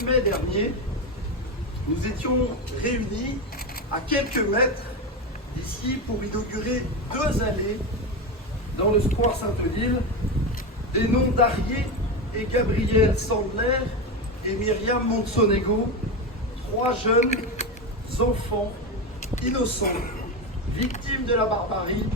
7 mai dernier, nous étions réunis à quelques mètres d'ici pour inaugurer 2 allées dans le square Sainte-Odile, des noms d'Arié et Gabriel Sandler et Myriam Monsonego, 3 jeunes enfants innocents, victimes de la barbarie,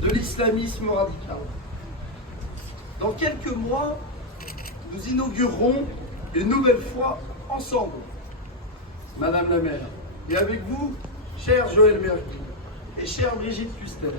de l'islamisme radical. Dans quelques mois, nous inaugurerons une nouvelle fois ensemble, Madame la maire, et avec vous, cher Joël Mergui et chère Brigitte Kuster,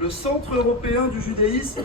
le Centre européen du judaïsme,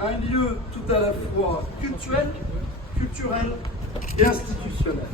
un lieu tout à la fois culturel et institutionnel.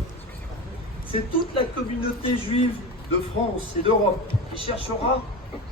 C'est toute la communauté juive de France et d'Europe qui cherchera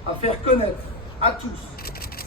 à faire connaître à tous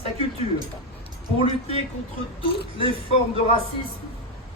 sa culture pour lutter contre toutes les formes de racisme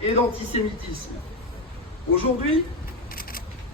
et d'antisémitisme. Aujourd'hui,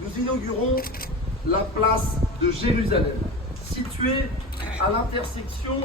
nous inaugurons la place de Jérusalem, située à l'intersection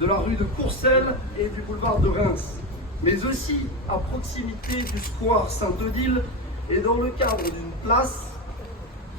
de la rue de Courcelles et du boulevard de Reims, mais aussi à proximité du square Sainte-Odile et dans le cadre d'une place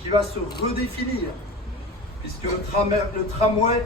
qui va se redéfinir, puisque le tramway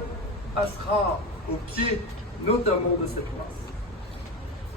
passera au pied notamment de cette place.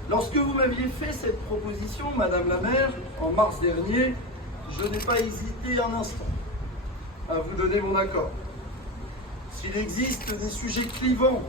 Lorsque vous m'aviez fait cette proposition, Madame la maire, en mars dernier, je n'ai pas hésité un instant à vous donner mon accord. S'il existe des sujets clivants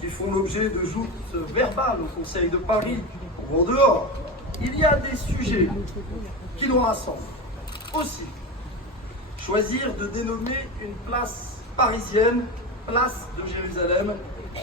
qui font l'objet de joutes verbales au Conseil de Paris ou en dehors, il y a des sujets qui nous rassemblent. Aussi, choisir de dénommer une place parisienne, place de Jérusalem,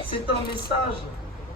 c'est un message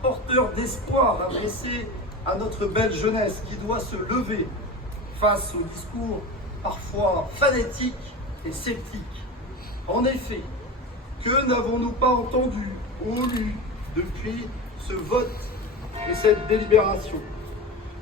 porteur d'espoir adressé à notre belle jeunesse qui doit se lever face aux discours parfois fanatiques et sceptiques. En effet, que n'avons-nous pas entendu ou lu depuis ce vote et cette délibération?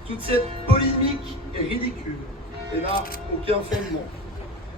Toute cette polémique est ridicule et n'a aucun fondement.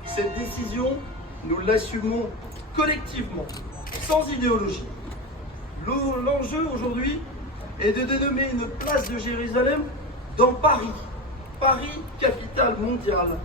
Cette décision, nous l'assumons collectivement, sans idéologie. L'enjeu aujourd'hui est de dénommer une place de Jérusalem dans Paris. Paris, capitale mondiale.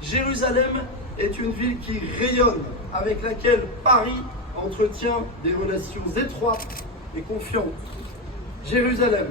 Jérusalem est une ville qui rayonne, avec laquelle Paris entretient des relations étroites et confiantes. Jérusalem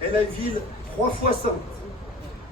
est la ville 3 fois sainte.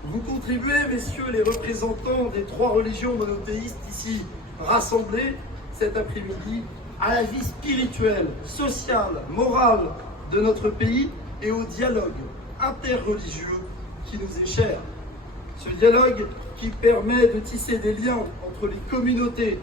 Vous contribuez, messieurs les représentants des 3 religions monothéistes ici rassemblés cet après-midi, à la vie spirituelle, sociale, morale de notre pays et au dialogue interreligieux qui nous est cher. Ce dialogue qui permet de tisser des liens entre les communautés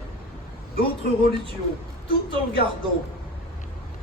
d'autres religions, tout en gardant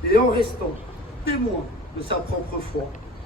et en restant témoin de sa propre foi.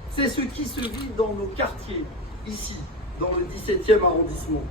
C'est ce qui se vit dans nos quartiers, ici, dans le 17e arrondissement.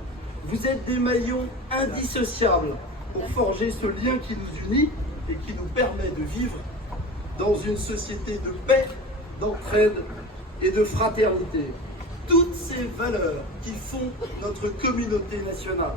Vous êtes des maillons indissociables pour forger ce lien qui nous unit et qui nous permet de vivre dans une société de paix, d'entraide et de fraternité. Toutes ces valeurs qui font notre communauté nationale.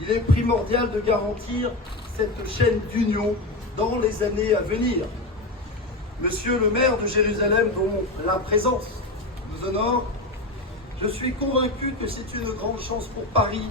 Il est primordial de garantir cette chaîne d'union dans les années à venir. Monsieur le maire de Jérusalem, dont la présence nous honore, je suis convaincu que c'est une grande chance pour Paris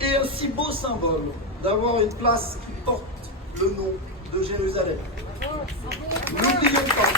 et un si beau symbole d'avoir une place qui porte le nom de Jérusalem. N'oublions pas.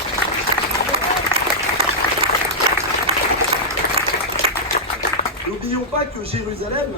N'oublions pas que Jérusalem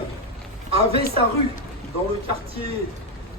avait sa rue dans le quartier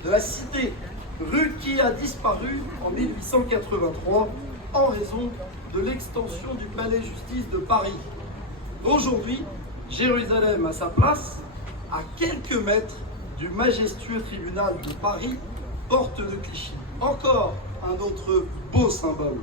de la Cité, rue qui a disparu en 1883 en raison de l'extension du palais justice de Paris. Aujourd'hui, Jérusalem a sa place à quelques mètres du majestueux tribunal de Paris, porte de Clichy. Encore un autre beau symbole.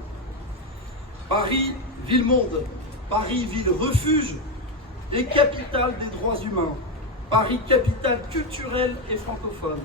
Paris, ville-monde, Paris, ville-refuge et capitale des droits humains. Paris, capitale culturelle et francophone.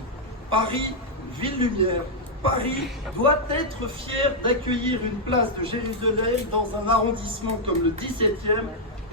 Paris, ville-lumière. Paris doit être fier d'accueillir une place de Jérusalem dans un arrondissement comme le 17e,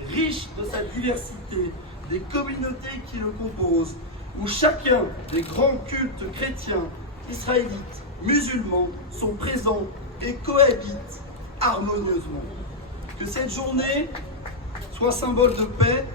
riche de sa diversité, des communautés qui le composent, où chacun des grands cultes chrétiens, israélites, musulmans sont présents et cohabitent harmonieusement. Que cette journée soit symbole de paix,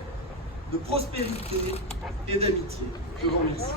de prospérité et d'amitié. Je vous remercie.